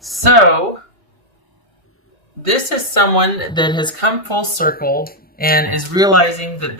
So this is someone that has come full circle and is realizing that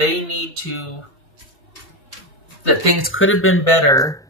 that things could have been better,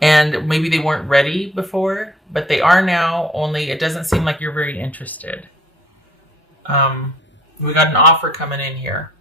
and maybe they weren't ready before, but they are now, only it doesn't seem like you're very interested. We got an offer coming in here.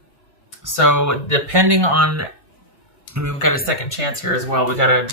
So depending on, we've got a second chance here as well. We got a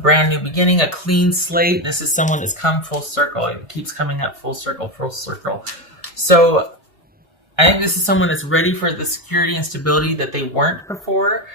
brand new beginning, a clean slate. This is someone that's come full circle. It keeps coming up full circle, full circle. So I think this is someone that's ready for the security and stability that they weren't before.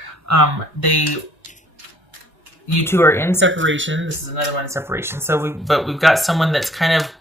You two are in separation. This is another one in separation. But we've got someone that's kind of,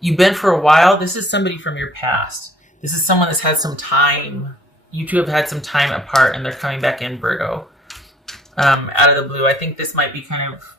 you've been for a while. This is somebody from your past. This is someone that's had some time. You two have had some time apart, and they're coming back in, Virgo. Out of the blue. I think this might be kind of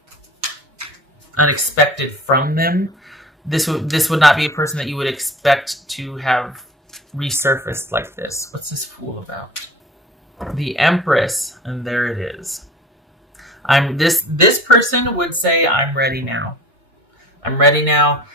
unexpected from them. This would not be a person that you would expect to have resurfaced like this. What's this fool about? The Empress, and there it is. This person would say, I'm ready now. I'm ready now.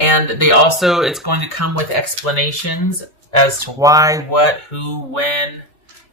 And they also, it's going to come with explanations as to why, what, who, when,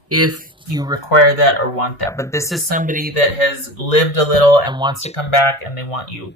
if you require that or want that. But this is somebody that has lived a little and wants to come back, and they want you.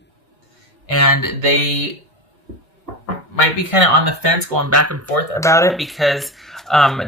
And they might be kind of on the fence, going back and forth about it, because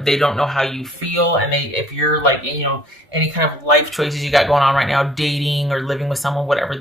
they don't know how you feel. And if you're like, any kind of life choices you got going on right now, dating or living with someone, whatever,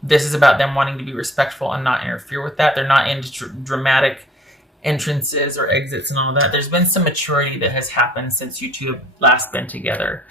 this is about them wanting to be respectful and not interfere with that. They're not into dramatic entrances or exits and all that. There's been some maturity that has happened since you two have last been together.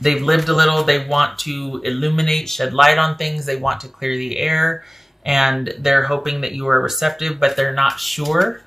They've lived a little. They want to illuminate, shed light on things. They want to clear the air, and they're hoping that you are receptive, but they're not sure.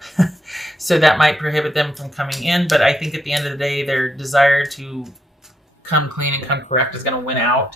So that might prohibit them from coming in. But I think at the end of the day, their desire to come clean and come correct is going to win out.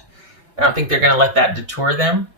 I don't think they're going to let that detour them.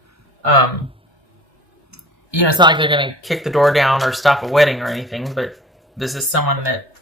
It's not like they're going to kick the door down or stop a wedding or anything, but this is someone that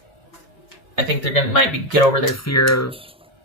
I think might get over their fear of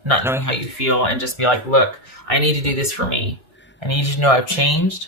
not knowing how you feel and just be like, look, I need to do this for me. I need you to know I've changed.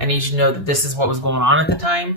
I need you to know that this is what was going on at the time.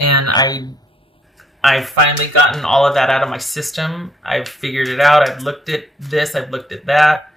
And I've finally gotten all of that out of my system. I've figured it out. I've looked at this. I've looked at that.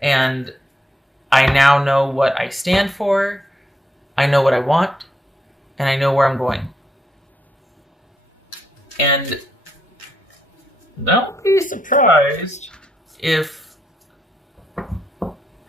And I now know what I stand for. I know what I want. And I know where I'm going. And don't be surprised if,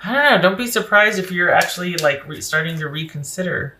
don't be surprised if you're actually starting to reconsider.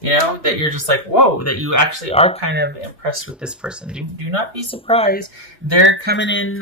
That you're just like, whoa, that you actually are kind of impressed with this person. Do not be surprised. They're coming in,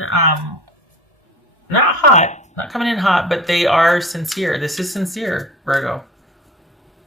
not coming in hot, but they are sincere. This is sincere, Virgo.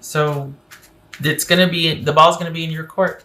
So the ball's going to be in your court.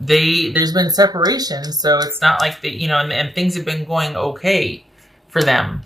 There's been separation, so it's not like and things have been going okay for them.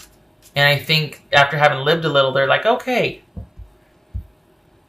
And I think after having lived a little, they're like, okay,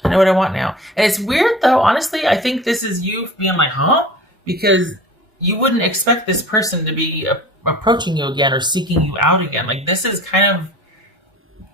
I know what I want now. And it's weird though, honestly, I think this is you being like, huh? Because you wouldn't expect this person to be approaching you again or seeking you out again. Like, this is kind of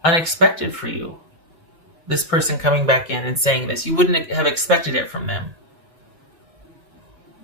unexpected for you. This person coming back in and saying this. You wouldn't have expected it from them.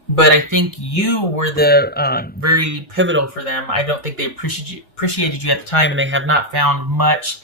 But I think you were the very pivotal for them. I don't think they appreciated you at the time, and they have not found much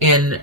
in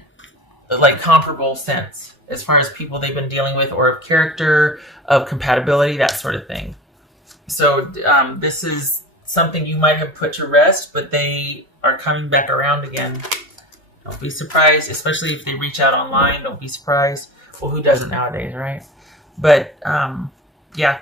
comparable sense as far as people they've been dealing with, or of character, of compatibility, that sort of thing. So this is something you might have put to rest, but they are coming back around again. Don't be surprised, especially if they reach out online. Don't be surprised. Well, who doesn't nowadays, right? But yeah.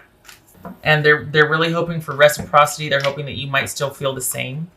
And they're really hoping for reciprocity. They're hoping that you might still feel the same.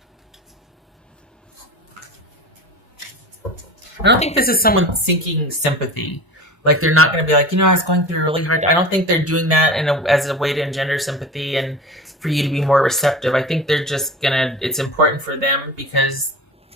I don't think this is someone seeking sympathy. Like, they're not going to be like, I was going through a really hard. I don't think they're doing that as a way to engender sympathy and for you to be more receptive. I think they're just it's important for them because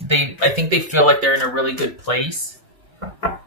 I think they feel like they're in a really good place.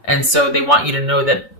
And so they want you to know that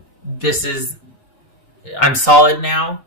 I'm solid now.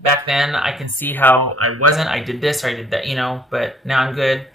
Back then, I can see how I wasn't. I did this or I did that, but now I'm good.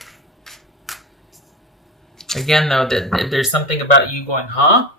Again, though, that there's something about you going, huh?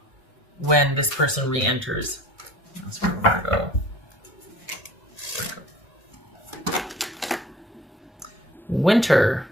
When this person re-enters. That's for Virgo. Winter.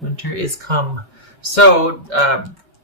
Winter is come. So,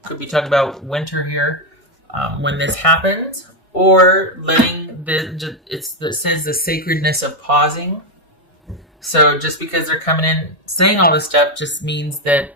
could be talking about winter here when this happens, or letting it says the sacredness of pausing. So just because they're coming in saying all this stuff just means that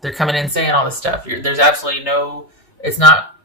they're coming in saying all this stuff. There's absolutely no, it's not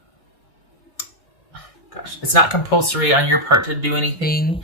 compulsory on your part to do anything.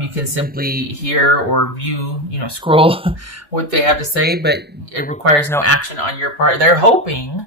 You can simply hear or view, scroll what they have to say, but it requires no action on your part. They're hoping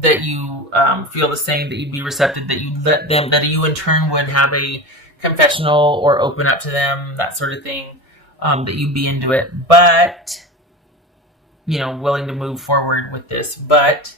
that you feel the same, that you'd be receptive, that you let them, that you in turn would have a confessional or open up to them, that sort of thing, that you'd be into it, but, willing to move forward with this. But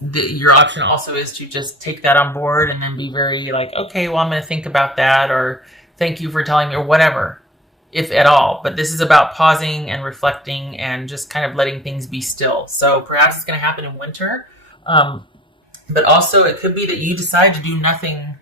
your option also is to just take that on board and then be very like, okay, well, I'm going to think about that, or thank you for telling me, or whatever, if at all. But this is about pausing and reflecting and just kind of letting things be still. So perhaps it's going to happen in winter. But also it could be that you decide to do nothing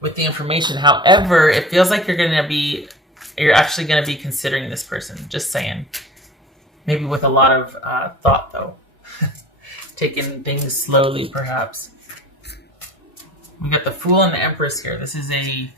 with the information. However, it feels like you're actually going to be considering this person. Just saying. Maybe with a lot of thought, though. Taking things slowly, perhaps. We got the Fool and the Empress here. This is a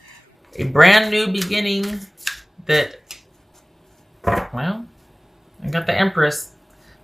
brand new beginning that, well, I got the Empress.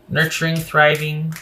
Nurturing, thriving.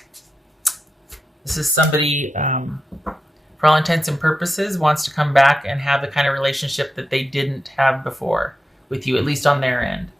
This is somebody, for all intents and purposes, wants to come back and have the kind of relationship that they didn't have before with you, at least on their end.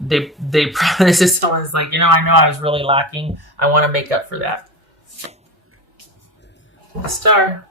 This is someone's like, I know I was really lacking. I want to make up for that. The Star.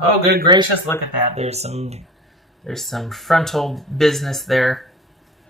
Oh, good gracious! Look at that. There's some frontal business there.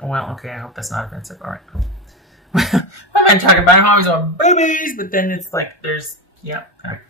Well, okay. I hope that's not offensive. All right. I've been talking about how I always want babies, but then it's like yeah. All right.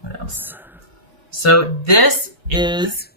What else? So this is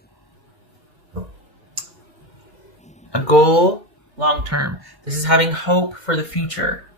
a goal. Long term. This is having hope for the future.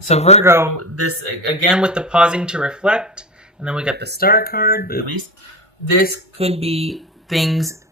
So Virgo, this again with the pausing to reflect, and then we got the Star card, boobies. This could be things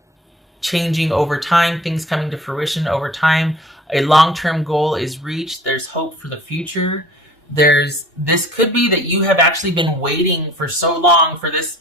changing over time, things coming to fruition over time. A long-term goal is reached. There's hope for the future. This could be that you have actually been waiting for so long for this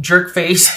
jerk face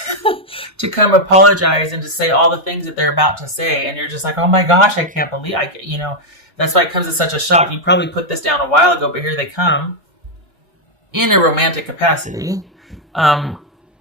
to come apologize and to say all the things that they're about to say, and you're just like, oh my gosh, I can't believe that's why it comes as such a shock. You probably put this down a while ago, but here they come in a romantic capacity,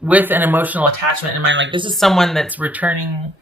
with an emotional attachment in mind. Like, this is someone that's returning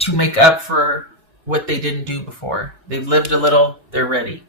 to make up for what they didn't do before. They've lived a little, they're ready,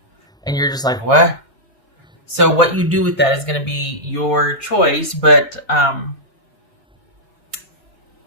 and you're just like, what? So what you do with that is going to be your choice, but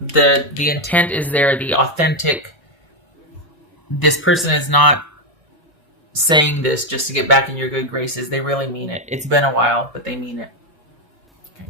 the intent is there, the authentic, this person is not saying this just to get back in your good graces. They really mean it. It's been a while, but they mean it. Okay.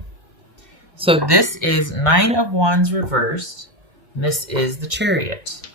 So this is 9 of Wands reversed, and this is the Chariot.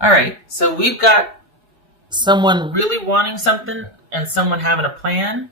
All right, so we've got someone really wanting something and someone having a plan.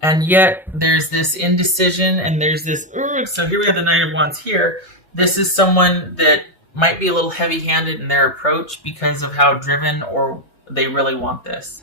And yet there's this indecision and there's this, so here we have the 9 of Wands here. This is someone that might be a little heavy-handed in their approach because of how driven or they really want this.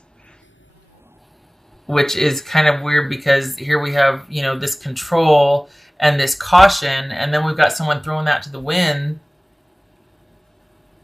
Which is kind of weird because here we have, this control and this caution, and then we've got someone throwing that to the wind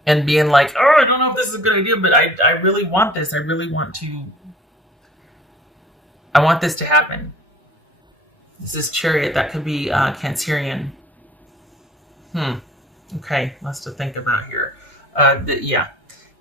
and being like, oh, I don't know if this is a good idea, but I really want this. I want this to happen. This is Chariot. That could be Cancerian. Okay, lots to think about here. Yeah.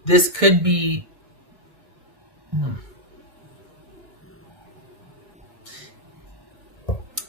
This could be...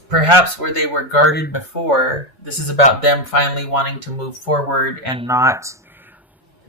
Perhaps where they were guarded before, this is about them finally wanting to move forward and not...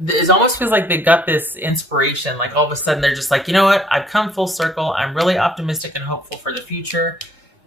It almost feels like they got this inspiration. Like all of a sudden they're just like, you know what? I've come full circle. I'm really optimistic and hopeful for the future.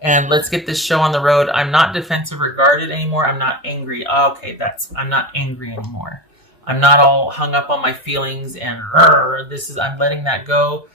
And let's get this show on the road. I'm not defensive or guarded anymore. I'm not angry. Okay, I'm not angry anymore. I'm not all hung up on my feelings and I'm letting that go.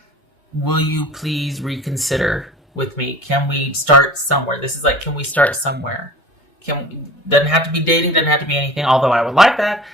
will you please reconsider with me? Can we start somewhere? This is like, can we start somewhere? Doesn't have to be dating, doesn't have to be anything, although I would like that.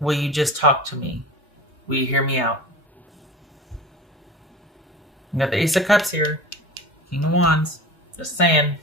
Will you just talk to me? Will you hear me out? We got the Ace of Cups here. King of Wands. Just saying.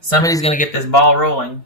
Somebody's going to get this ball rolling.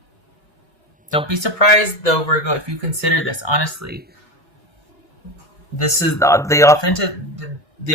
Don't be surprised, though, Virgo, if you consider this, honestly. This is the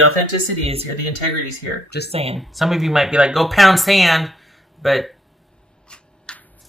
authenticity is here. The integrity is here. Just saying. Some of you might be like, go pound sand. But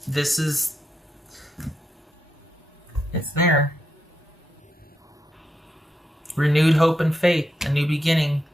this is... it's there. Renewed hope and faith. A new beginning.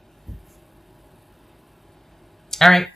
All right.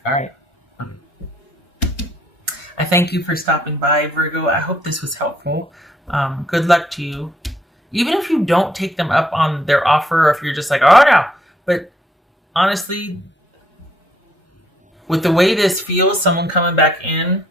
I thank you for stopping by, Virgo. I hope this was helpful. Good luck to you. Even if you don't take them up on their offer, or if you're just like, oh no. But honestly, with the way this feels, someone coming back in,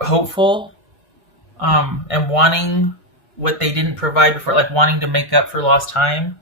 hopeful, and wanting what they didn't provide before, like wanting to make up for lost time.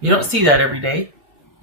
You don't see that every day.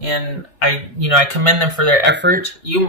And I commend them for their effort. You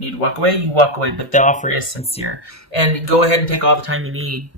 need to walk away, you walk away, but the offer is sincere. And go ahead and take all the time you need.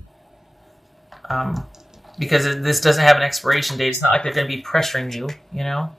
Because this doesn't have an expiration date. It's not like they're going to be pressuring you, you know?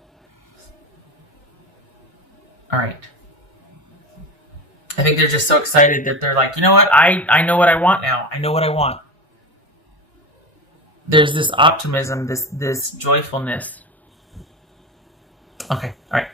All right. I think they're just so excited that they're like, you know what? I know what I want now. I know what I want. There's this optimism, this joyfulness. Okay, all right.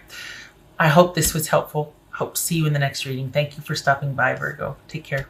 I hope this was helpful. Hope to see you in the next reading. Thank you for stopping by, Virgo. Take care.